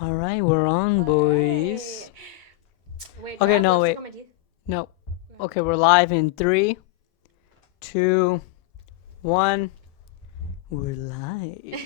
All right, we're on, boys. Wait, do I Okay, have no, lipstick wait. on my teeth? No. Okay, we're live in 3, 2, 1. We're live.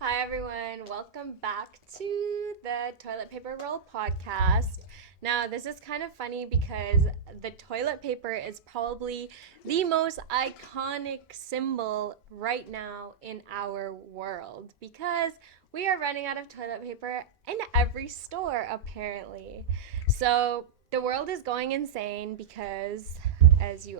Hi, everyone. Welcome back to the Toilet Paper Roll podcast. Now, this is kind of funny because the toilet paper is probably the most iconic symbol right now in our world because we are running out of toilet paper in every store, apparently. So, the world is going insane because, as you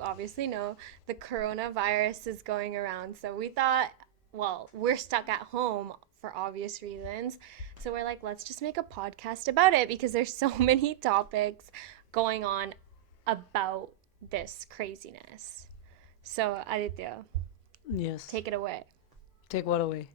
obviously know, the coronavirus is going around. So, we thought, well, we're stuck at home for obvious reasons. So we're like, let's just make a podcast about it because there's so many topics going on about this craziness. So, Aditya, Yes. take it away. Take what away?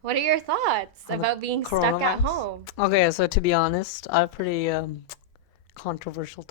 What are your thoughts On the about being stuck at coronavirus? home? Okay, so to be honest, I have pretty controversial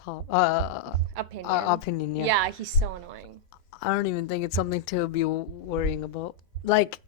Opinion. opinion, yeah. Yeah, he's so annoying. I don't even think it's something to be worrying about. Like,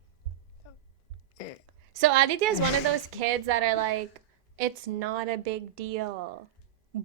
So, Aditya is one of those kids that are like, it's not a big deal.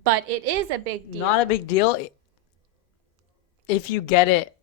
But it is a big deal. not a big deal if you get it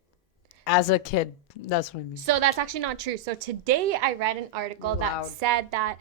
as a kid. That's what I mean. So that's actually not true. So today I read an article that Loud. said that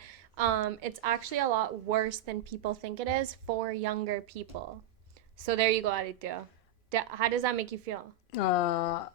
it's actually a lot worse than people think it is for younger people. So there you go, Aditya. How does that make you feel? Uh,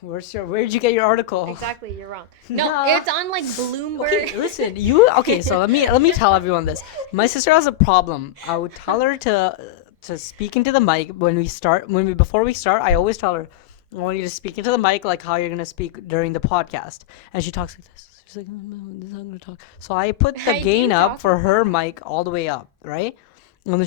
where'd you get your article? Exactly, you're wrong. No, Nah. it's on like Bloomberg. Okay, listen, you okay? So let me tell everyone this. My sister has a problem. I would tell her to speak into the mic before we start. I always tell her, I want you to speak into the mic like how you're gonna speak during the podcast, and she talks like this. She's like, this is how I'm gonna talk. So I put the I gain do up talk for like her that. mic all the way up, right? And then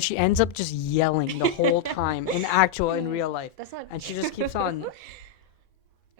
she ends up just yelling the whole time in real life, That's not. and she just keeps on.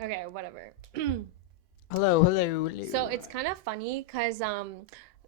Okay, whatever. Hello, hello, hello. So it's kind of funny because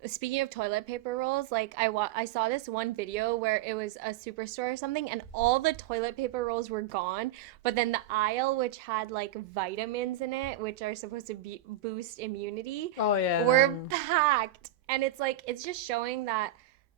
speaking of toilet paper rolls, like I saw this one video where it was a superstore or something, and all the toilet paper rolls were gone, but then the aisle which had like vitamins in it, which are supposed to boost immunity, Oh yeah. were packed, and it's like it's just showing that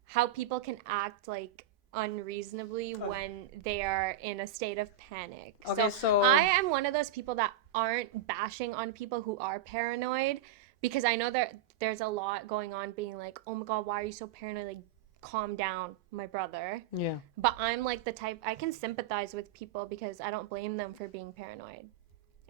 how people can act like unreasonably when they are in a state of panic. Okay, so I am one of those people that aren't bashing on people who are paranoid because I know that there's a lot going on being like, "Oh my god, why are you so paranoid?" Like, calm down, my brother. yeah. But I'm like the type I can sympathize with people because I don't blame them for being paranoid.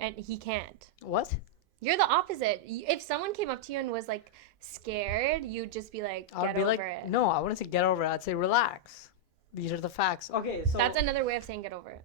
And he can't. What? You're the opposite. If someone came up to you and was like scared, you'd just be like, I'd "Get be over like, it." no, I wouldn't say get over it. I'd say relax. These are the facts. Okay, so That's another way of saying get over it.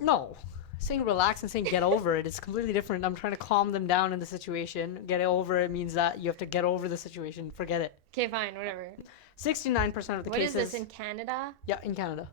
no, saying relax and saying get over it is completely different. I'm trying to calm them down in the situation. Get over it means that you have to get over the situation. Forget it. Okay, fine, whatever. 69% of the What is cases. this in Canada? Yeah, in Canada.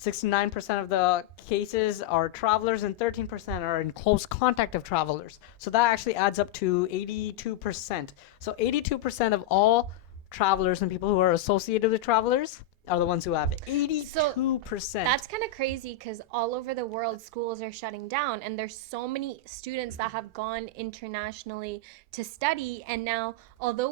69% of the cases are travelers and 13% are in close contact of travelers. So that actually adds up to 82%. So 82% of all travelers and people who are associated with travelers are the ones who have it. 82%. That's kind of crazy because all over the world, schools are shutting down, and there's so many students that have gone internationally to study. And now, although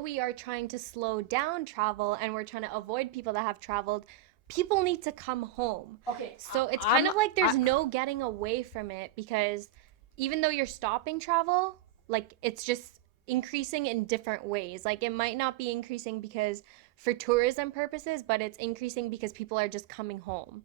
we are trying to slow down travel and we're trying to avoid people that have traveled, people need to come home. Okay, So it's kind of like there's no getting away from it because even though you're stopping travel, like it's just increasing in different ways. Like it might not be increasing because for tourism purposes, but it's increasing because people are just coming home.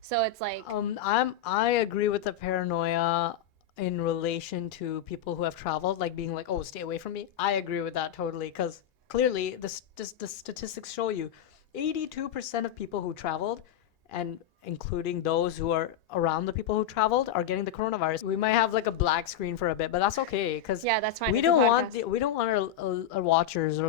So it's like, I agree with the paranoia in relation to people who have traveled, like being like, "Oh, stay away from me." I agree with that totally, because clearly the statistics show you, 82% of people who traveled, and including those who are around the people who traveled, are getting the coronavirus. We might have like a black screen for a bit, but that's okay, because yeah, that's fine. we It's a don't want podcast. we don't want our watchers or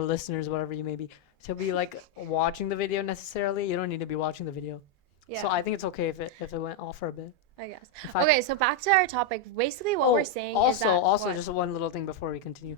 listeners, whatever you may be, to be like watching the video necessarily. You don't need to be watching the video. Yeah, So I think it's okay if it went off for a bit. I guess. In fact, Okay, so back to our topic. Basically, what we're saying is that also, what? just one little thing before we continue.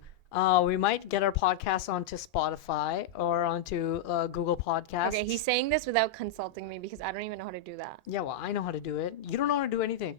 We might get our podcast onto Spotify or onto Google Podcasts. Okay, he's saying this without consulting me because I don't even know how to do that. Yeah, well, I know how to do it. You don't know how to do anything,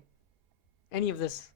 any of this.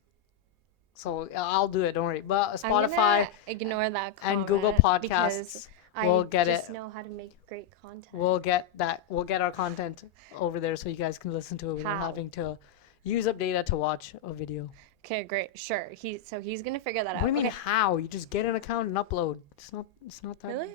So I'll do it. Don't worry. But I'm gonna Spotify ignore that and comment Google because Podcasts. We'll I get just it. know how to make great content. We'll get that. We'll get our content over there so you guys can listen to it without How? having to use up data to watch a video. Okay, great. Sure. He's gonna figure that What do out. you mean Okay. how? You just get an account and upload. It's not. It's not that. Really?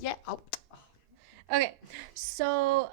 Yeah. Oh. Okay. So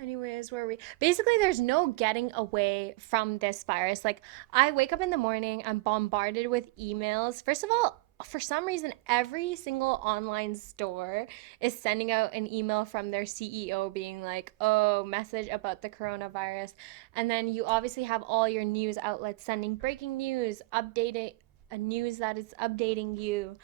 anyways, where are we? Basically, there's no getting away from this virus. Like, I wake up in the morning, I'm bombarded with emails. First of all, for some reason, every single online store is sending out an email from their CEO being like, oh, message about the coronavirus. And then you obviously have all your news outlets sending breaking news, updating a news that is updating you.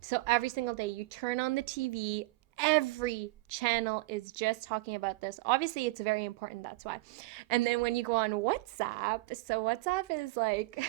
So every single day you turn on the TV, every channel is just talking about this. Obviously, it's very important, that's why. And then when you go on WhatsApp, so WhatsApp is like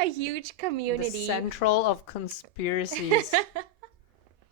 a huge The community. central of conspiracies.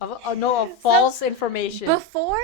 Of So false information. before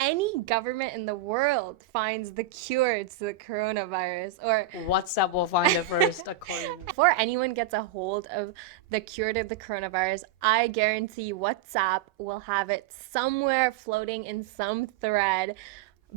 any government in the world finds the cure to the coronavirus, or WhatsApp will find it first, according. before anyone gets a hold of the cure to the coronavirus, I guarantee WhatsApp will have it somewhere floating in some thread,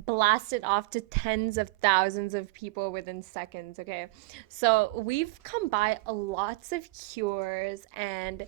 blasted off to tens of thousands of people within seconds. Okay, so we've come by lots of cures and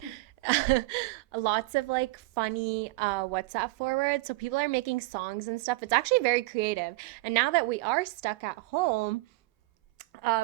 lots of like funny WhatsApp forwards. So people are making songs and stuff. It's actually very creative. And now that we are stuck at home,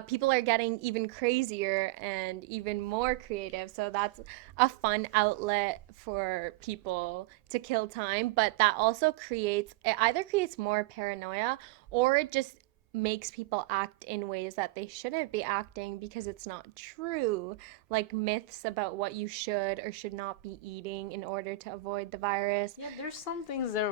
people are getting even crazier and even more creative. So that's a fun outlet for people to kill time. But that also it either creates more paranoia, or it just makes people act in ways that they shouldn't be acting because it's not true. Like myths about what you should or should not be eating in order to avoid the virus. Yeah, there's some things that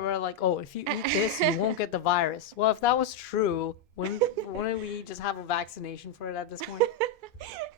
were like, oh, if you eat this, you won't get the virus. Well, if that was true, wouldn't we just have a vaccination for it at this point?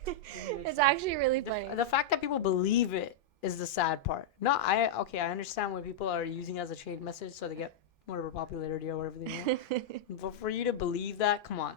It's actually really funny. The fact that people believe it is the sad part. No, I understand when people are using it as a trade message so they get whatever popularity or whatever they want. But for you to believe that, come on.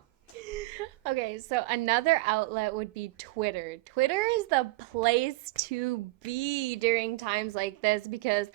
Okay, so another outlet would be Twitter. Twitter is the place to be during times like this because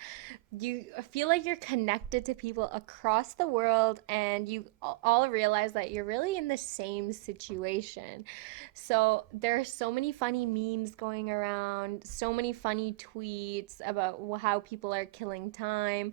you feel like you're connected to people across the world and you all realize that you're really in the same situation. So there are so many funny memes going around, so many funny tweets about how people are killing time.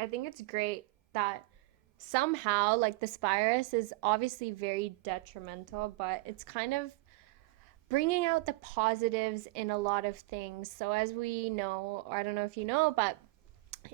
I think it's great that somehow, like, this virus is obviously very detrimental, but it's kind of bringing out the positives in a lot of things. So as we know, or I don't know if you know, but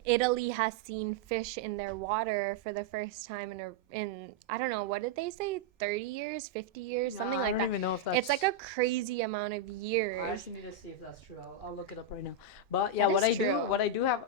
Italy has seen fish in their water for the first time in I don't know, what did they say, 30 years, 50 years, something like I that. don't even know if that's. It's like a crazy amount of I years. actually need to see if that's true. I'll look it up right now. But yeah, That what is I do, true. what I do have.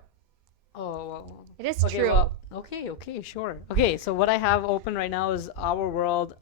Oh well. It is Okay, true. well, okay, sure. Okay, so what I have open right now is Our World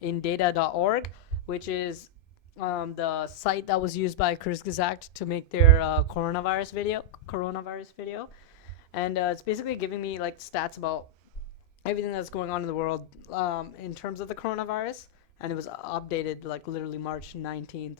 in data.org, which is the site that was used by Kurzgesagt to make their coronavirus video. And it's basically giving me like stats about everything that's going on in the world in terms of the coronavirus, and it was updated like literally March 19th.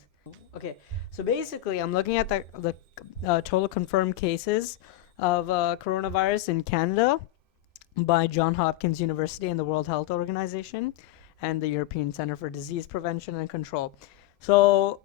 Okay, so basically I'm looking at the total confirmed cases of coronavirus in Canada by Johns Hopkins University and the World Health Organization and the European Center for Disease Prevention and Control. So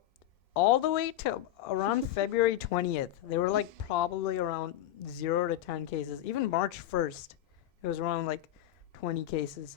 all the way to around February 20th, they were like probably around 0 to 10 cases. Even March 1st, it was around like 20 cases.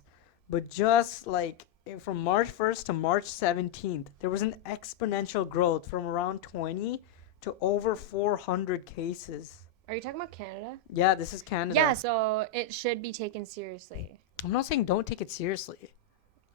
But just like from March 1st to March 17th, there was an exponential growth from around 20 to over 400 cases. Are you talking about Canada? Yeah, this is Canada. Yeah, so it should be taken seriously. I'm not saying don't take it seriously.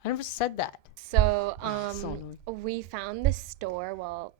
I never said that. So, So annoying. we found this store. Well,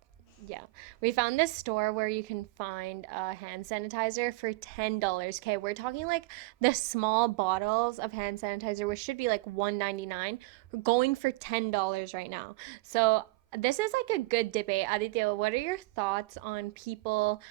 yeah, we found this store where you can find hand sanitizer for $10. Okay, we're talking like the small bottles of hand sanitizer, which should be like $1.99, going for $10 right now. So this is like a good debate. Aditya, what are your thoughts on people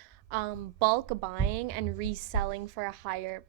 bulk buying and reselling for a higher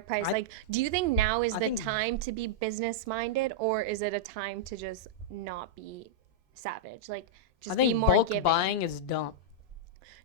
price? Like, do you think now is the time to be business minded, or is it a time to just not be savage? Like, just I think be more bulk giving. buying is dumb.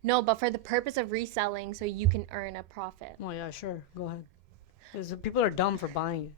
No, but for the purpose of reselling, so you can earn a profit. Oh yeah, sure. Go ahead. 'Cause people are dumb for buying it.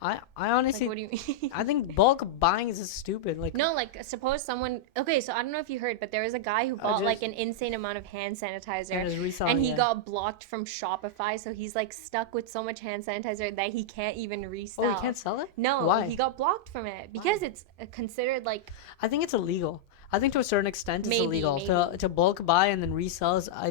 I Like, honestly, what do you mean? I think bulk buying is just stupid. Like, No, like suppose someone. Okay, so I don't know if you heard, but there was a guy who I bought like just an insane amount of hand and sanitizer, is and reselling he it. got blocked from Shopify, so he's like stuck with so much hand sanitizer that he can't even Oh, you resell. can't sell it? No, Why? he got blocked from it because Why? it's considered like I think it's illegal. I think to a certain extent it's illegal maybe. to bulk buy and then resell. I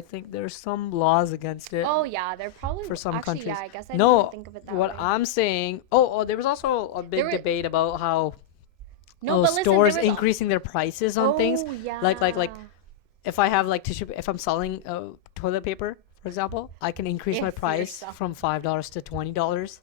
think there's some laws against it Oh yeah, they're probably for some actually yeah. countries. I guess I didn't No, think of it that what way. I'm saying. Oh, there was also a There big were debate about how no, but listen, there stores was. increasing their prices on things. Oh Like yeah. if I have like tissue, if I'm selling toilet paper, for example, I can increase my If you're price selling. from $5 to $20.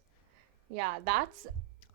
Yeah, that's.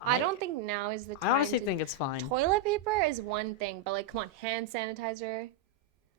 I I don't think now is the I time honestly to. think it's fine. Toilet paper is one thing, but like, come on, hand sanitizer.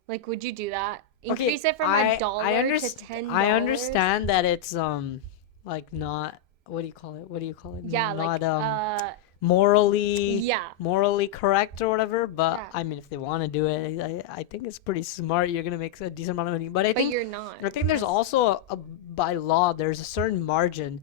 Like, would you do that? Okay, Increase it from a dollar to I $10? understand that it's like not, what do you call it? What do you call it? Yeah, like Not morally yeah, morally correct or whatever. But yeah. I mean, if they want to do it, I think it's pretty smart. You're gonna make a decent amount of money. But But you're not, I think there's 'cause also by law there's a certain margin.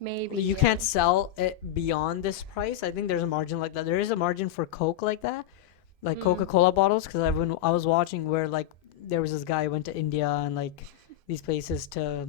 maybe You yeah. can't sell it beyond this price. I think there's a margin like that. There is a margin for Coke like that, like Mm. Coca-Cola bottles. Because I was watching where like there was this guy who went to India and like these places to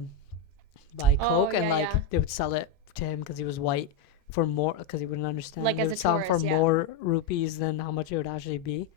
buy Oh Coke, and yeah, like yeah. they would sell it to him because he was white for more, because he wouldn't understand. Like They as a would sell him for tourist, yeah. more rupees than how much it would actually be.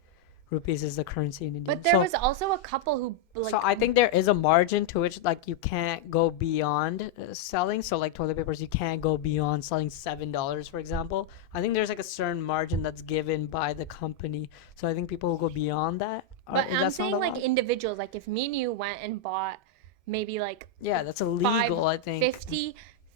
Rupees is the currency in India. But there was also a couple who like. So I think there is a margin to which like you can't go beyond selling. So like toilet papers, you can't go beyond selling $7, for example. I think there's like a certain margin that's given by the company. So I think people who go beyond that, But I'm that's not saying like allowed. individuals. Like if me and you went and bought maybe like Yeah, that's five, illegal. I think.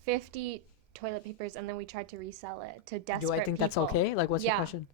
50 toilet papers, and then we tried to resell it to Do I desperate think that's people. okay? Like, what's your Yeah. question?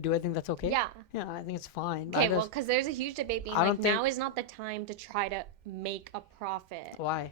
Do I think that's okay? Yeah. Yeah, I think it's fine. Okay, well, because there's a huge debate being I like, don't think- now is not the time to try to make a profit. Why?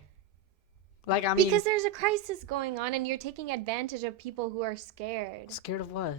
Like, I mean, Because there's a crisis going on and you're taking advantage of people who are scared. scared of what?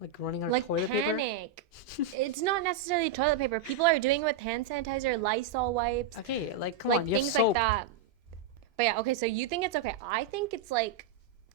Like running out of Like toilet panic. It's not necessarily toilet paper. People are doing it with hand sanitizer, Lysol wipes, paper? Okay, like come like on, you have things soap. like that. But yeah, okay, so you think it's okay. I think it's like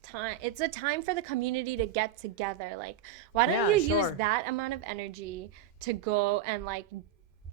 time, it's a time for the community to get together. Like, why don't Yeah, you sure. use that amount of energy to go and like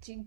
to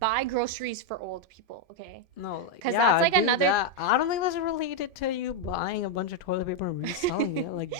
buy groceries for old people, okay? No, like 'Cause yeah, that's I like do another- that. I don't think that's related to you buying a bunch of toilet paper and reselling it. Like,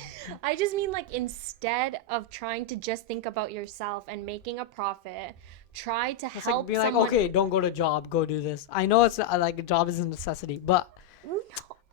I just mean like instead of trying to just think about yourself and making a profit, try to it's help like being like, someone. okay, don't go to job, go do this. I know it's like a job is a necessity, but No,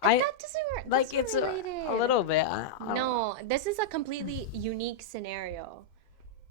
I- that doesn't work. like That's it's not a related. little bit. I don't- No, this is a completely unique scenario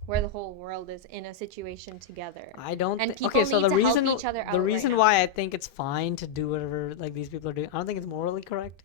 where the whole world is in a situation together. I don't. And Okay, people so need the to help reason each other out the right reason now. why I think it's fine to do whatever like these people are doing, I don't think it's morally correct.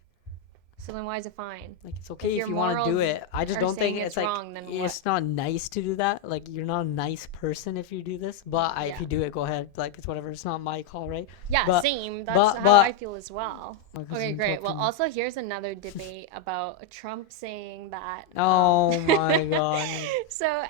So then why is it fine? Like it's okay your if you want to do morals it. I just are don't think saying it's it's like wrong, then it's not nice to do that. Like you're not a nice person if you do this. But if Yeah. you do it, go ahead. Like it's whatever. It's not my call, right? Yeah, But- same. That's but- how but- I feel as well. Oh, 'cause Okay, you great. Well, interrupted me. also here's another debate about Trump saying that. Oh my god. So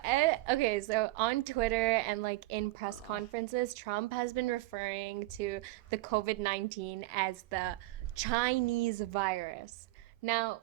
okay, so on Twitter and like in press conferences, Trump has been referring to the COVID-19 as the Chinese virus. Now,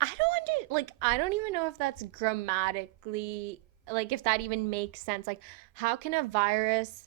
I don't even know if that's grammatically like if that even makes sense. Like, how can a virus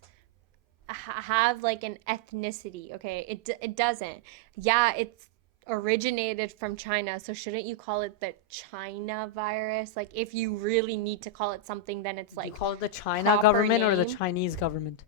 have like an ethnicity? Okay, it doesn't. Yeah, it's originated from China, so shouldn't you call it the China virus? Like, if you really need to call it something, then it's Do you like call it the China proper government or the name? Chinese government?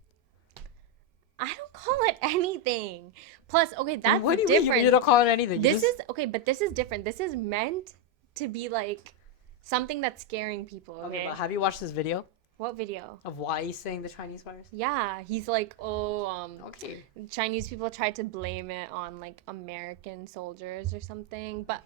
I don't call it anything. Plus, okay, that's What do you different. mean? You don't call it anything. This is okay, but this is different. This is meant to be like something that's scaring people. Okay, Okay. but have you watched this video What video? of why he's saying the Chinese virus? Yeah, he's like, oh, Okay. Chinese people tried to blame it on like American soldiers or something. But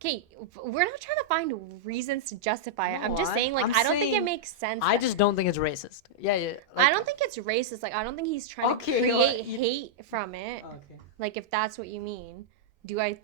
okay, we're not trying to find reasons to justify it. I'm No, just saying, like, I'm I don't think it saying- makes sense. I that- just don't think it's racist. Yeah, yeah. I don't think it's racist. Like, I don't think he's trying Okay, to well, create hate from it. Okay. Like, if that's what you mean, do I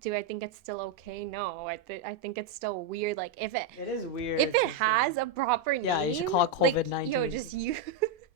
do I think it's still okay? No, I think it's still weird. Like It is weird. if it has a proper name, Yeah, you should call it like, COVID-19. yo, just use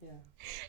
Yeah.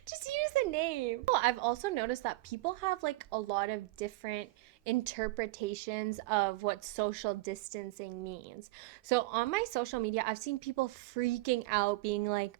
just use the name. Oh, I've also noticed that people have like a lot of different interpretations of what social distancing means. So on my social media, I've seen people freaking out, being like,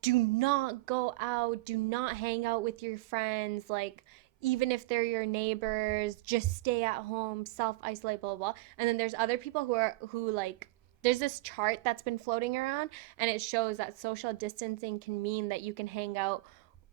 do not go out, do not hang out with your friends, like even if they're your neighbors, just stay at home, self isolate, blah, blah blah. And then there's other people who like, there's this chart that's been floating around, and it shows that social distancing can mean that you can hang out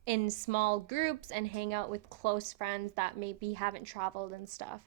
in small groups and hang out with close friends that maybe haven't traveled and stuff.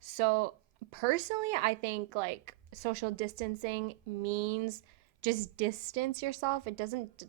So personally, I think like social distancing means just distance yourself. It doesn't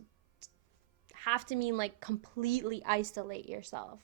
have to mean like completely isolate yourself.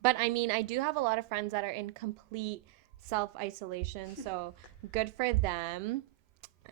But I mean, I do have a lot of friends that are in complete self isolation, so good for them.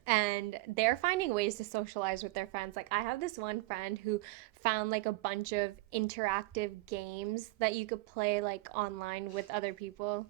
And they're finding ways to socialize with their friends. Like, I have this one friend who found like a bunch of interactive games that you could play like online with other people.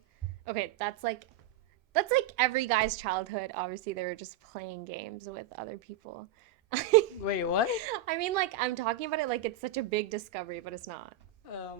Okay, that's like every guy's childhood. Obviously, they were just playing games with other people. Wait, what? I mean, like, I'm talking about it like it's such a big discovery, but it's not.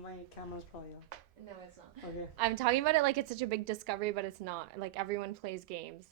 My camera's probably off. No, it's not. Okay. I'm talking about it like it's such a big discovery, but it's not. Like, everyone plays games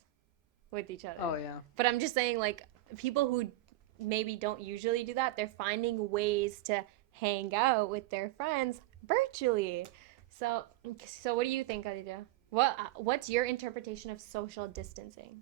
with each other. Oh yeah. But I'm just saying, like, people who maybe don't usually do that, they're finding ways to hang out with their friends virtually. So, what do you think, Aditya? What's your interpretation of social distancing?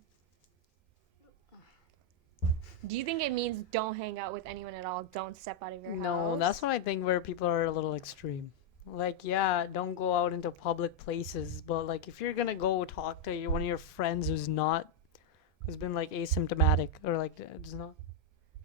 Do you think it means don't hang out with anyone at all? Don't step out of your house? No, that's what I think where people are a little extreme. Like, yeah, don't go out into public places, but like if you're gonna go talk to one of your friends who's been like asymptomatic or like does not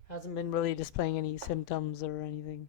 hasn't been really displaying any symptoms or anything.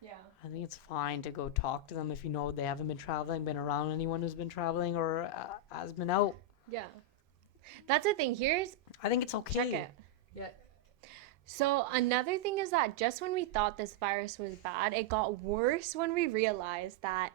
Yeah. I think it's fine to go talk to them if you know they haven't been traveling, been around anyone who's been traveling or has been out. Yeah. That's the thing. I think it's okay. Check it. Yeah. So another thing is that just when we thought this virus was bad, it got worse when we realized that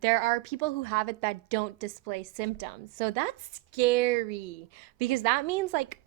there are people who have it that don't display symptoms. So that's scary because that means like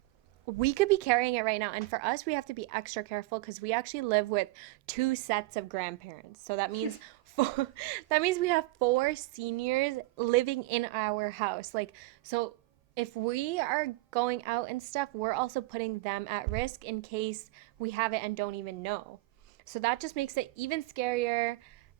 we could be carrying it right now, and for us we have to be extra careful because we actually live with two sets of grandparents. So that means that means we have four seniors living in our house. Like, so if we are going out and stuff, we're also putting them at risk in case we have it and don't even know. So that just makes it even scarier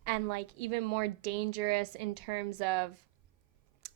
and like even more dangerous in terms of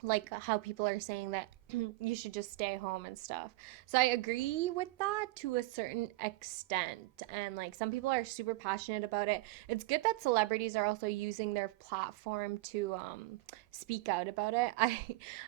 like how people are saying that you should just stay home and stuff. So I agree with that to a certain extent. And like some people are super passionate about it. It's good that celebrities are also using their platform to speak out about it.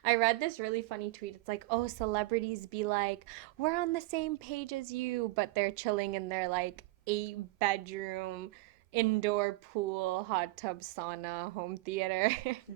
I read this really funny tweet. It's like, oh, celebrities be like, we're on the same page as you, but they're chilling in their like 8-bedroom indoor pool, hot tub, sauna, home theater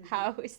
house.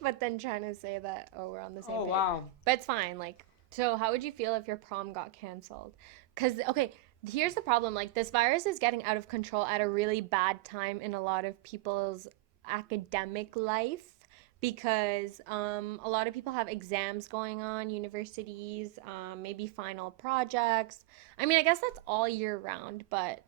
But then trying to say that, oh, we're on the same page. Wow. But it's fine. Like, so how would you feel if your prom got canceled? Because, okay, here's the problem. Like, this virus is getting out of control at a really bad time in a lot of people's academic life because a lot of people have exams going on, universities, maybe final projects. I mean, I guess that's all year round, but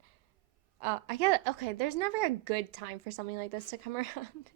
I get okay. There's never a good time for something like this to come around,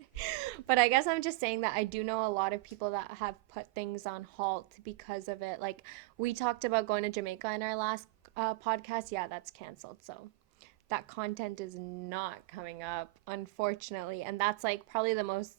but I guess I'm just saying that I do know a lot of people that have put things on halt because of it. Like we talked about going to Jamaica in our last podcast. Yeah, that's canceled. So that content is not coming up, unfortunately, and that's like probably the most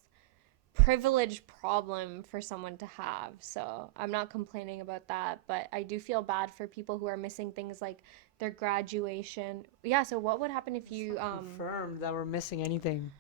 privileged problem for someone to have. So I'm not complaining about that, but I do feel bad for people who are missing things like their graduation. Yeah, so what would happen if you confirmed that we're missing anything?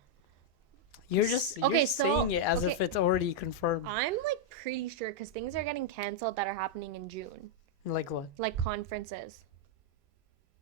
You're just okay, saying it as if it's already confirmed. I'm like pretty sure because things are getting canceled that are happening in June. Like what? Like conferences.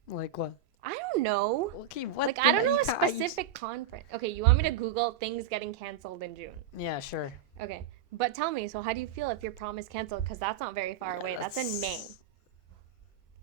Like what? I don't know. Okay, what? Like I don't know a specific conference. Okay, you want me to Google things getting canceled in June? Yeah, sure. Okay, but tell me. So how do you feel if your prom is canceled? Because that's not very far away. That's in May.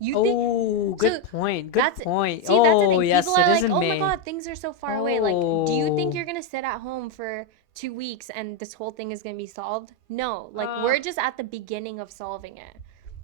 You think Oh, so? good point. Good That's point. see, that's the Oh, thing. yes, People it are is like, in "Oh my May. god, things are so far away." Like, do you think Oh. you're gonna sit at home for 2 weeks and this whole thing is gonna be solved? No. Like, Uh, we're just at the beginning of solving it.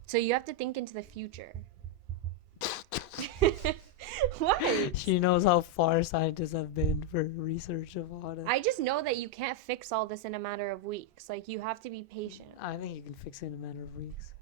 So you have to think into the future. What? she knows how far scientists have been for research about it. I just know that you can't fix all this in a matter of weeks. Like, you have to be patient. I think you can fix it in a matter of weeks.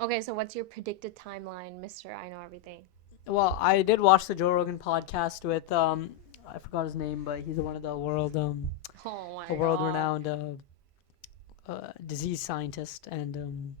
Okay, so what's your predicted timeline, Mr. I Know Everything? Well, I did watch the Joe Rogan podcast with I forgot his name, but he's one of the Oh my a world god. renowned disease scientist and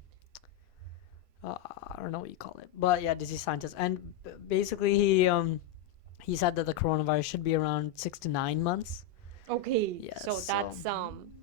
I don't know what you call it, but yeah, disease scientist. And basically, he said that the coronavirus should be around 6 to 9 months. Okay, Yes, so that's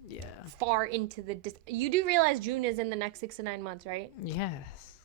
yeah. far into the you do realize June is in the next 6 to 9 months, right? Yes.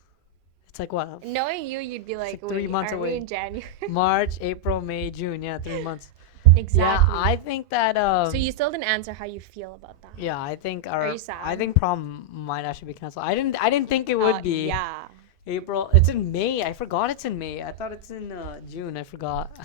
It's like what? Knowing you, you'd be like, like 3 months aren't we away. in January? March, April, May, June. Yeah, 3 months. Exactly. Yeah, I think that. So you still didn't answer how you feel about that. Yeah, I think Are you sad? I think prom might actually be canceled. I didn't think it would be. Yeah. April. It's in May. I forgot it's in May. I thought it's in June. I forgot.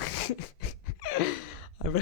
I, for-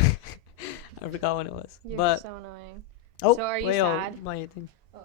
I forgot when it was. You're but so annoying. oh, So are you wait, sad? My thing. Oh.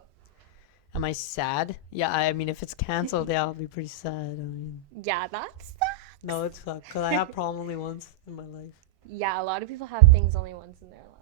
Am I sad? Yeah, I mean, if it's canceled, yeah, I'll be pretty sad. I mean, Yeah, that's no, it's sucks because I had prom only once in my life. yeah, a lot of people have things only once in their lives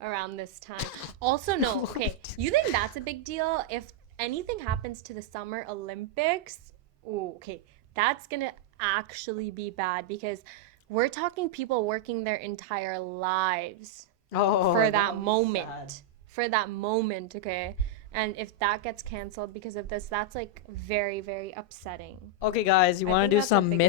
around this time. Also, no, okay, you think that's a big deal? If anything happens to the Summer Olympics, ooh, okay, that's gonna actually be bad because we're talking people working their entire lives for that moment. Sad. For that moment, okay? And if that gets canceled because of this, that's like very, very upsetting. Okay, guys, you I want think to do that's a some bigger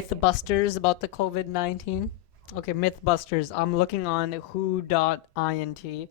thing. Mythbusters about the COVID-19? Okay, Mythbusters. I'm looking on who.int.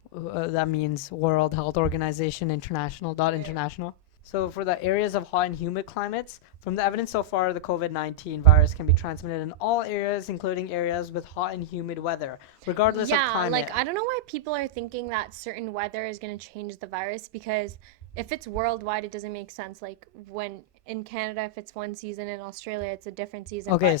That means World Health Organization International. International. So for the areas of hot and humid climates, from the evidence so far, the COVID-19 virus can be transmitted in all areas, including areas with hot and humid weather, regardless of Yeah, climate. like I don't know why people are thinking that certain weather is going to change the virus because if it's worldwide, it doesn't make sense. Like when in Canada, if it's one season, in Australia, it's a different season. Okay, but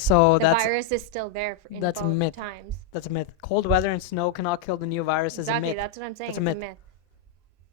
so the that's virus is still there in that's a both myth. times. That's a myth. Cold weather and snow cannot kill the new virus is a Exactly, myth. that's what I'm saying. That's It's a a myth. myth.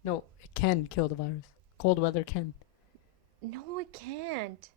No, it can kill the virus. Cold weather can. No, it can't.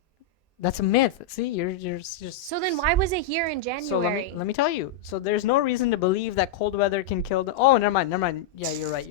That's a myth. See, you're just. So then why was it here in January? So let me tell you. So there's no reason to believe that cold weather can kill the. Oh, never mind. Yeah, you're right.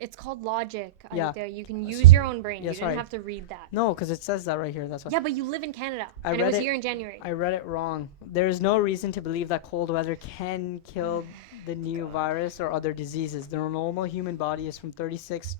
It's called logic. Yeah. There, you can use your own brain. Yeah, You didn't sorry. have to read that. No, because it says that right here. That's why. Yeah, but you live in Canada, I and it read was it- here in January. I read it wrong. There is no reason to believe that cold weather can kill the new virus or other diseases. The normal human body is from 36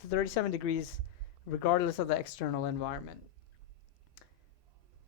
to 37 degrees, regardless of the external environment.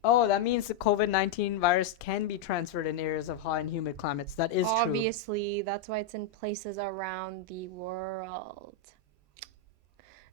Oh, that means the COVID-19 virus can be transferred in areas of hot and humid climates. That is true. Obviously, that's why it's in places around the world.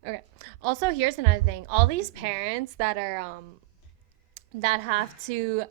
Okay. Also, here's another thing. All these parents that are that have to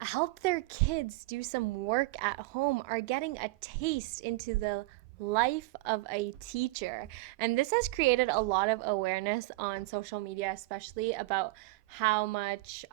help their kids do some work at home are getting a taste into the life of a teacher. And this has created a lot of awareness on social media, especially about how much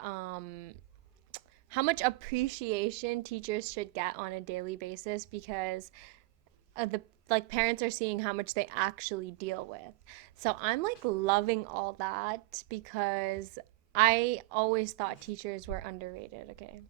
appreciation teachers should get on a daily basis because the like parents are seeing how much they actually deal with. So I'm like loving all that because I always thought teachers were underrated, okay?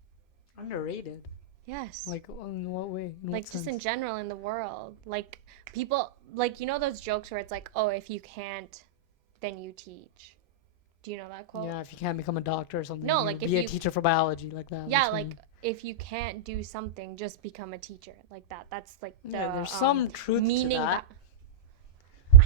Underrated. Yes. Like in what way? In like what just in sense? general in the world. Like people like you know those jokes where it's like, "Oh, if you can't, then you teach." Do you know that quote? Yeah, if you can't become a doctor or something. No, you like if be a you teacher for biology like that. Yeah, That's what like you- if you can't do something, just become a teacher. Like that. That's like the yeah, there's some truth meaning to that.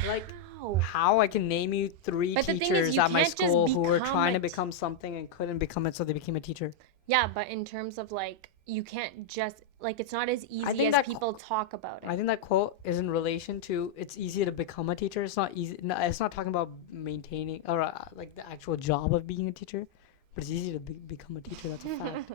Like How? how I can name you three But the thing is, teachers you at my can't just school who were become trying a to become something and couldn't become it, so they became a teacher. Yeah, but in terms of like you can't just like it's not as easy think as that people talk about it. I think that quote is in relation to it's easy to become a teacher. It's not easy. No, it's not talking about maintaining or like the actual job of being a teacher, but it's easy to become a teacher. That's a fact.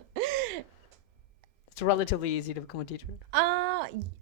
It's relatively easy to become a teacher.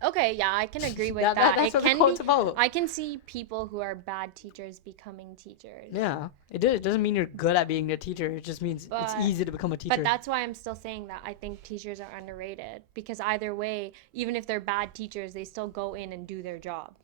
Okay, yeah, I can agree with that. That's It what the can quote's be. about. I can see people who are bad teachers becoming teachers. Yeah, it doesn't mean you're good at being a teacher. It just means it's But easy to become a but teacher. that's why I'm still saying that I think teachers are underrated because either way, even if they're bad teachers, they still go in and do their job,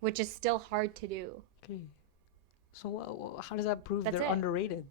which is still hard to do. Okay. So how does that prove That's they're it. underrated?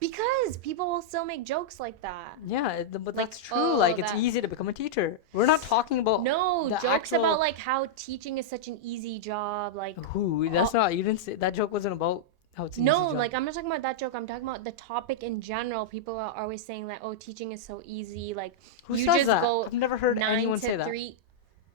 Because people will still make jokes like that. Yeah, but Like, that's true. oh, Like, it's that- easy to become a teacher. We're not talking about No, the jokes actual... about like how teaching is such an easy job. Like, Who? That's not... You didn't say... That joke wasn't about how it's an easy no, job. like I'm not talking about that joke. I'm talking about the topic in general. People are always saying that, oh, teaching is so easy. Like, Who you says just that? go I've never heard 9 anyone to say that. 3.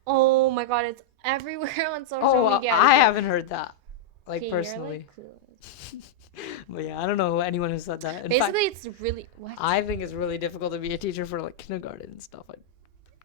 Oh my god, it's everywhere on social Oh, media. I haven't heard that. Like, Okay, personally. You're like clueless. But yeah, I don't know anyone who said that. In Basically, fact, it's really what? I think it's really difficult to be a teacher for like kindergarten and stuff. I'd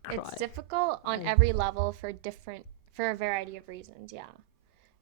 cry. It's difficult on Mm. every level for a variety of reasons. Yeah,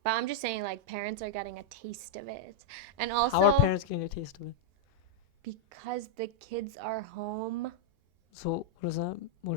but I'm just saying like parents are getting a taste of it, and also How are parents getting a taste of it? because the kids are home. So what does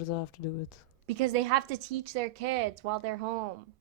that have to do with Because they have to teach their kids while they're home.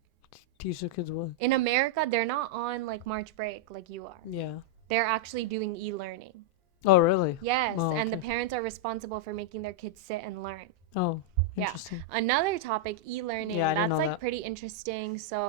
teach the kids what? In America, they're not on like March break like you are. Yeah. They're actually doing e-learning. Oh, really? Yes, Oh, and the okay. parents are responsible for making their kids sit and learn. Oh, Yeah. interesting. Another topic, e-learning. Yeah, I didn't That's know like that. pretty interesting. So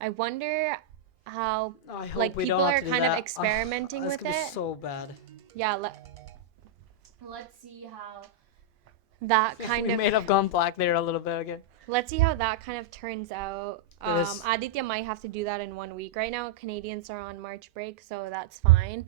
I wonder how I hope like we people don't have are to do kind of that. experimenting That's with gonna it. be so bad. Yeah, let's see how that kind We of may have gone black there a little bit again. let's see how that kind of turns out. Yes. Aditya might have to do that in 1 week. Right now, Canadians are on March break, so that's fine.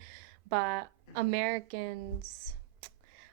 But Americans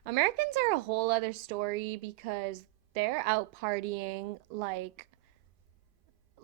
are a whole other story because they're out partying like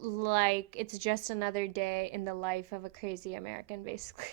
it's just another day in the life of a crazy American, basically.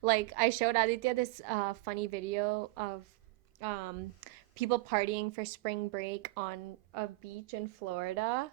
Like I showed Aditya this funny video of people partying for spring break on a beach in Florida,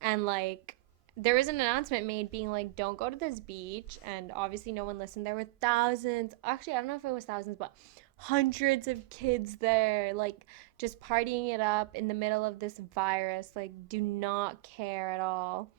and like there was an announcement made being like, don't go to this beach, and obviously no one listened. There were thousands, actually I don't know if it was thousands, but hundreds of kids there, like just partying it up in the middle of this virus, like do not care at all.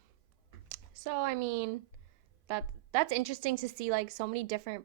So I mean, that's interesting to see like so many different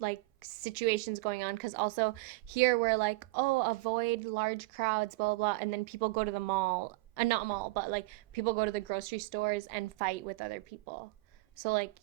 like situations going on, because also here we're like, oh, avoid large crowds, blah blah blah, and then people go to the mall, not mall, but like people go to the grocery stores and fight with other people. So like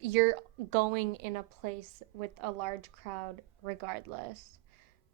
you're going in a place with a large crowd regardless.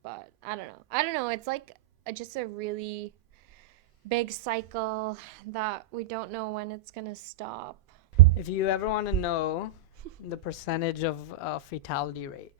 But I don't know, it's like just a really big cycle that we don't know when it's gonna stop. If you ever want to know the percentage of fatality rate,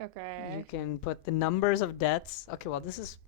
Okay. you can put the numbers of deaths. Okay, well, this is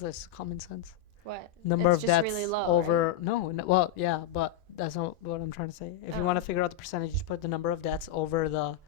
just common sense. What? Number It's of just deaths really low, over well, yeah, but that's not what I'm trying to say. If you Oh. want to figure out the percentage, just put the number of deaths over the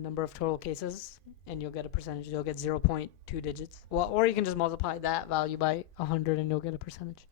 number of total cases, and you'll get a percentage. You'll get 0.2 digits. Well, or you can just multiply that value by 100, and you'll get a percentage.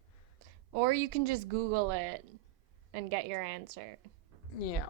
Or you can just Google it and get your answer. Yeah.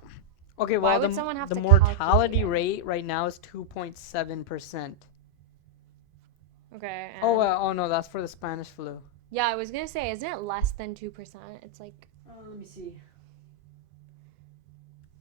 Okay. Why Well, would someone have the to mortality calculate it? rate right now is 2.7%. Okay. Oh well. Oh no, that's for the Spanish flu. Yeah, I was gonna say, isn't it less than 2%? It's like, Let me see.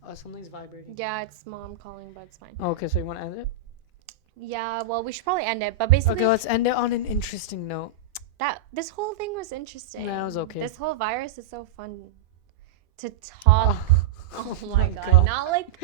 Oh, something's vibrating. yeah, it's mom calling, but it's fine. Okay, so you want to end it? Yeah, well, we should probably end it, but basically, Okay, let's end it on an interesting note. that this whole thing was interesting. That was okay. This whole virus is so fun to talk. Oh my god. Not like,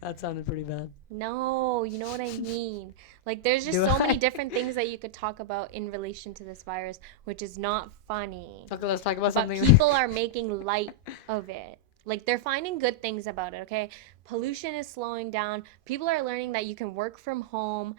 That sounded pretty bad. no, you know what I mean. Like, there's just Do so I? many different things that you could talk about in relation to this virus, which is not funny. Okay, let's talk about But something. people are making light of it. Like, they're finding good things about it, okay? Pollution is slowing down. People are learning that you can work from home.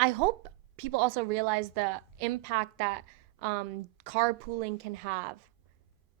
I hope people also realize the impact that carpooling can have.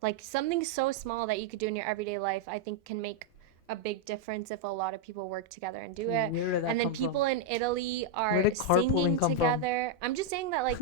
Like, something so small that you could do in your everyday life, I think can make a big difference if a lot of people work together and do it. Where did that And then come from? people in Italy Where are did carpooling singing come from? together. I'm just saying that, like,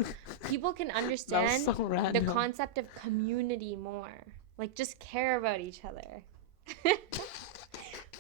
people can That was understand so the random. concept of community more. Like, just care about each other.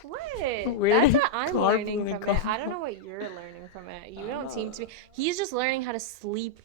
What? Where That's did what I'm learning carpooling from come it. I don't from? know what you're learning from it. You I don't don't seem to know. be. He's just learning how to sleep.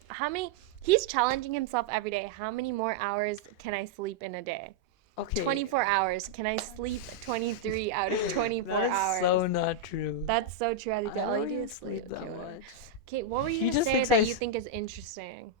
He's challenging himself every day. How many more hours can I sleep in a day? Okay. 24 hours. Can I sleep 23 out of 24 That is hours? so not true. That's so true, I Aditya. All you don't do even is sleep. sleep that Okay, whatever. much. Okay, what were you He gonna just say thinks that you think is interesting?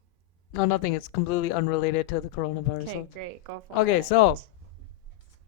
No, nothing. It's completely unrelated to the coronavirus. Okay, So. great. Go for Okay, it. so.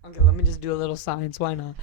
Okay, let me just do a little science. Why not?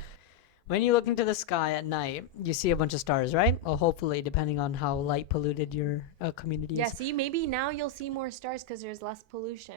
When you look into the sky at night, you see a bunch of stars, right? Well, hopefully, depending on how light polluted your community Yeah, is. see, maybe now you'll see more stars because there's less pollution.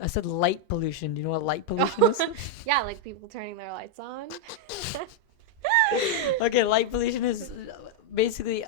I said light pollution. Do you know what light pollution is? Yeah, like people turning their lights on. Okay, light pollution is basically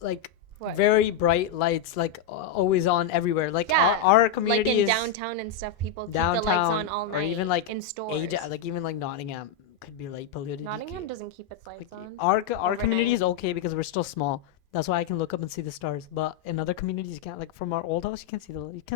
like What? very bright lights, like always on everywhere. Like Yeah, our like community in is downtown and stuff, people keep the lights downtown, on all night. or even like in stores. like even like Nottingham could be light polluted. Nottingham doesn't keep its lights on. Our community overnight. is okay because we're still small. That's why I can look up and see the stars. But in other communities, you can't. Like from our old house, you can't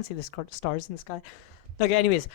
see the stars in the sky. Okay, anyways,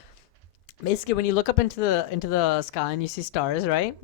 basically when you look up into the sky and you see stars, right?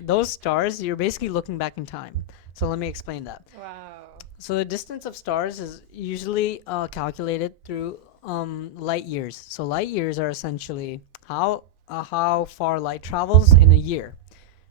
Those stars, you're basically looking back in time. So let me explain that. Wow. So the distance of stars is usually calculated through light years. So light years are essentially how far light travels in a year,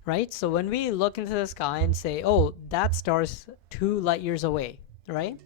right? So when we look into the sky and say, oh, that star's 2 light years away, right?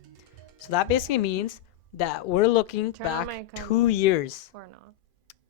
So that basically means that we're looking Turn on my back camera. 2 years Or not.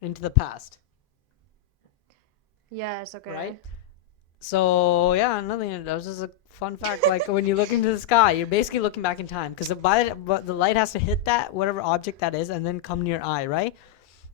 into the past, Yes, okay. right? So yeah, nothing. That was just a fun fact. Like when you look into the sky, you're basically looking back in time because the light has to hit that whatever object that is and then come to your eye, right?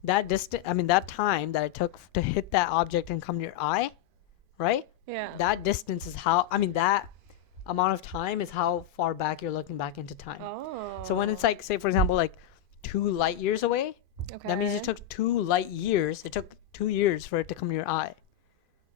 That time that it took to hit that object and come to your eye, right? Yeah. That distance is that amount of time is how far back you're looking back into time. Oh. So when it's like, say for example, like 2 light years away, okay. that means it took 2 light years. It took 2 years for it to come to your eye.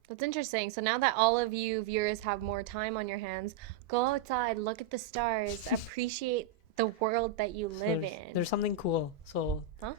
That's interesting. So now that all of you viewers have more time on your hands, go outside, look at the stars, appreciate the world that you live in. There's something cool. So, Huh?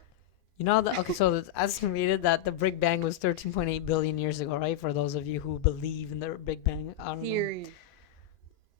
You know that? Okay, so it's estimated that the Big Bang was 13.8 billion years ago, right? For those of you who believe in the Big Bang, I don't Theory.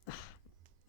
know.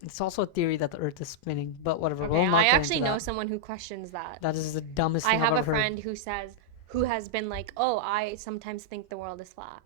It's also a theory that the Earth is spinning, but whatever. Okay, We'll not I get actually into know that. someone who questions that. That is the dumbest I thing have I've a ever heard. friend who has been like, "Oh, I sometimes think the world is flat."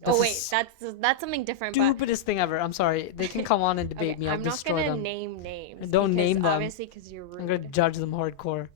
That's oh the wait, that's something different. Stupidest thing ever. I'm sorry. They can come on and But debate okay, me. I'll I'm not destroy gonna them. name names. Don't name them. Obviously, because you're rude. I'm gonna judge them hardcore.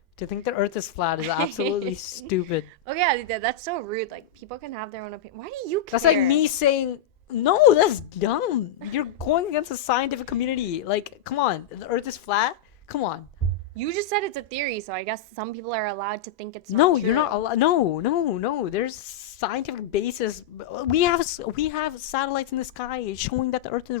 To think the Earth is flat is absolutely stupid. Okay, Aditya, that's so rude. Like people can have their own opinion. Why do you care? That's like me saying, no, that's dumb. You're going against the scientific community. Like, come on. The Earth is flat? Come on. You just said it's a theory, so I guess some people are allowed to think it's not No, true. you're not allowed. No. There's scientific basis. We have satellites in the sky showing that the Earth is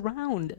round.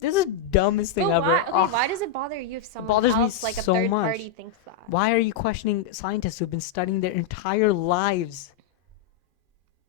This is the dumbest thing But ever. why? Okay, Ugh. why does it bother you if someone bothers me else, like a so third much. party, thinks that? Why are you questioning scientists who've been studying their entire lives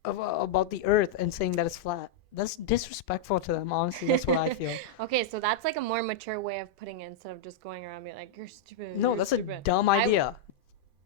about the Earth and saying that it's flat? That's disrespectful to them, honestly. That's what I feel. Okay, so that's like a more mature way of putting it instead of just going around being like, "You're stupid." No, you're that's stupid. a dumb idea.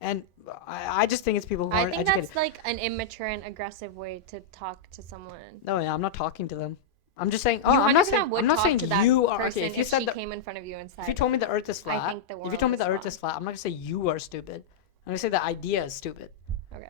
And I just think it's people who I aren't think educated. that's like an immature and aggressive way to talk to someone. No, yeah, I'm not talking to them. I'm just saying. Oh, You 100% I'm not saying. would I'm not talk saying to that you are. person Okay, if you if said she that, came in front of you and said, if you told me the Earth is flat, think the if you world told me is the Earth flat. is flat, I'm not gonna say you are stupid. I'm gonna say the idea is stupid, "Okay."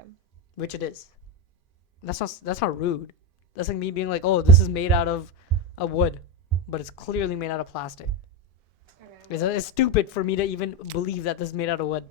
which it is. That's not rude. That's like me being like, oh, this is made out of a wood, but it's clearly made out of plastic. It's stupid for me to even believe that this is made out of wood.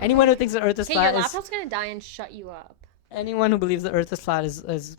Anyone who thinks the Earth is Okay, your flat is laptop's gonna die and shut you up. anyone who believes the Earth is flat is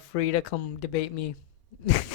free to come debate me.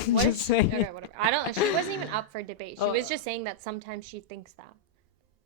What Just if saying. okay, whatever. I don't. She wasn't even up for debate. She Oh. was just saying that sometimes she thinks that.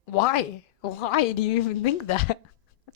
Why? Why do you even think that?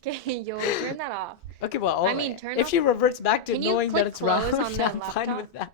Okay, yo, turn that off. Okay, well, I mean, turn if off- she reverts back to Can you knowing that click it's round, close on the I'm fine laptop? with that.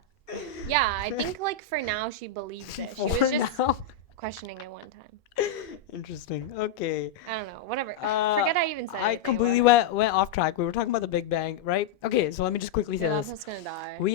Yeah, I think like for now she believes it. She For was just now. questioning it one time. Interesting. Okay. I don't know. Whatever. Uh, Forget I even said I anything, completely whatever. went off track. We were talking about the Big Bang, right? Okay, so let me just quickly say Your this. laptop's gonna die. We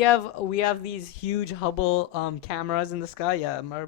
have these huge Hubble cameras in the sky. Yeah, my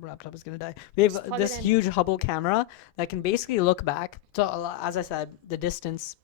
laptop is gonna die. We Just have plug this it in. huge Hubble camera that can basically look back. So as I said, the distance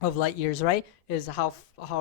of light years, right, is how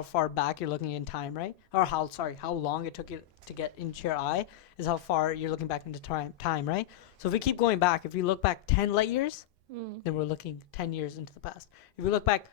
far back you're looking in time, right? Or how long it took you to get into your eye is how far you're looking back into time, right? So if we keep going back, if we look back 10 light years, then we're looking 10 years into the past. If we look back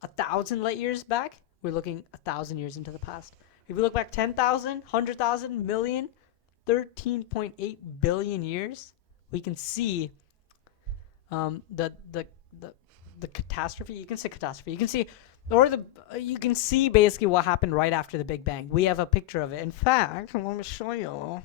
1,000 light years back, we're looking 1,000 years into the past. If we look back 10,000, 100,000, million, 13.8 billion years, we can see the catastrophe. You can say catastrophe. You can see, or you can see basically what happened right after the Big Bang. We have a picture of it. In fact, let me show you.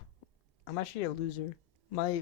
I'm actually a loser. What?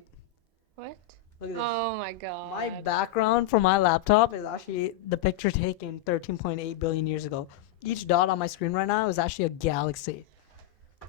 Look at this. Oh my god. My background for my laptop is actually the picture taken 13.8 billion years ago. Each dot on my screen right now is actually a galaxy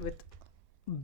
with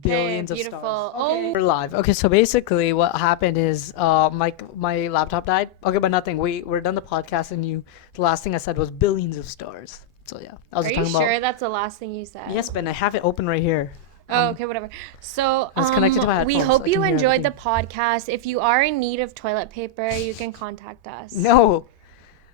billions of beautiful. stars. Oh. We're live. Okay, so basically what happened is my laptop died. Okay, but nothing. We're done the podcast and the last thing I said was billions of stars. So yeah, I was Are you talking sure about. that's the last thing you said? Yes, Ben, I have it open right here. Oh, okay, whatever. So, It's connected to my we headphones, hope so I you can hear enjoyed the everything. podcast. If you are in need of toilet paper, you can contact us. No.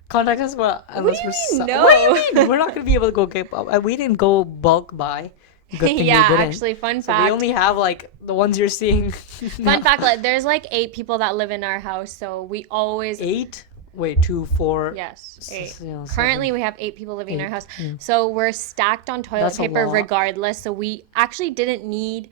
Contact us, but unless do we're you mean, What do you no? mean? We're not gonna be able to go get. We didn't go bulk buy. Good thing Yeah, we didn't. actually, fun So we fact. only have like the ones you're seeing. Fun fact, like, there's like 8 people that live in our house, so we always 8. Wait, 2, 4. Yes, 8. You know, Currently, 7. we have 8 people living in our 8, house, yeah. so we're stacked on toilet That's a paper lot. regardless. So we actually didn't need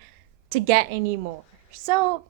to get any more. So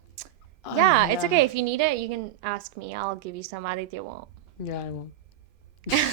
yeah, it's okay. If you need it, you can ask me. I'll give you some. Aditya won't. Yeah, I won't.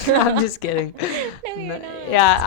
I'm just kidding. No, you're not. Yeah,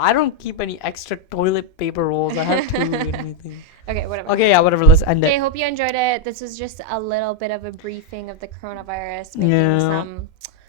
I don't keep any extra toilet paper rolls. I have 2 in my thing. Okay, whatever. Okay, yeah, whatever. Let's end Okay, it. hope you enjoyed it. This was just a little bit of a briefing of the coronavirus, making Yeah. some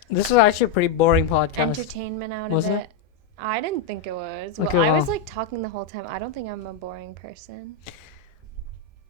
This was actually a pretty boring podcast. entertainment out Was of it? it. I didn't think it was. Okay, Well, I was wow. like talking the whole time. I don't think I'm a boring person.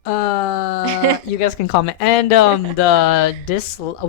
You guys can comment. And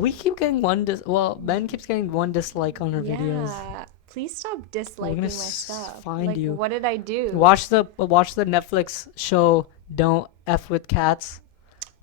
we keep getting Ben keeps getting 1 dislike on her videos. Yeah. Please stop disliking my stuff. find like, you. what did I do? Watch the Netflix show Don't F with Cats.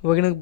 We're gonna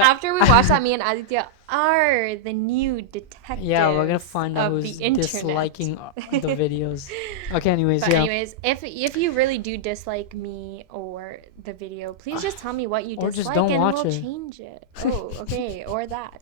After we watch that, me and Aditya are the new detectives. yeah, we're gonna find out of who's the internet. disliking the videos. Okay, anyways, But yeah. anyways, if you really do dislike me or the video, please just tell me what you Or just dislike don't and watch we'll it. change it. Oh, okay, or that.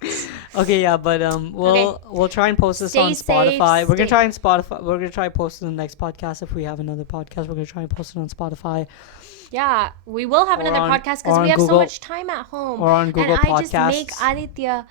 Okay, yeah, but we'll try and post this Stay on safe, Spotify. We're gonna try and Spotify. We're gonna try and post it in the next podcast if we have another podcast. We're gonna try and post it on Spotify Yeah, we will have Or another on- podcast or because on we have so Google- much time at home. or on Google and I just make Podcasts. Aditya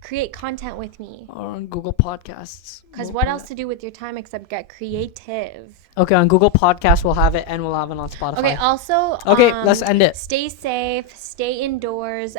create content with me. or on Google Podcasts. Because We'll what put else it- to do with your time except get creative? Okay, on Google Podcasts we'll have it, and we'll have it on Spotify. Okay, also, Okay, let's end it. Stay safe, stay indoors.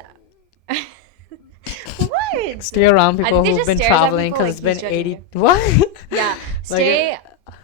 What? Stay around people Aditya who've just been stares at traveling people because like it's he's been judging 80. What? Yeah, stay.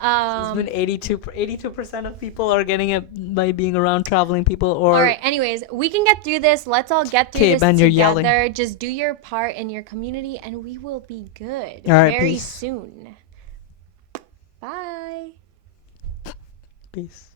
It's been 82% of people are getting it by being around traveling people or. All right. Anyways, we can get through this. Let's all get through 'Kay, this Ben, you're together. yelling. Just do your part in your community, and we will be good All right, very peace. soon. Bye. Peace.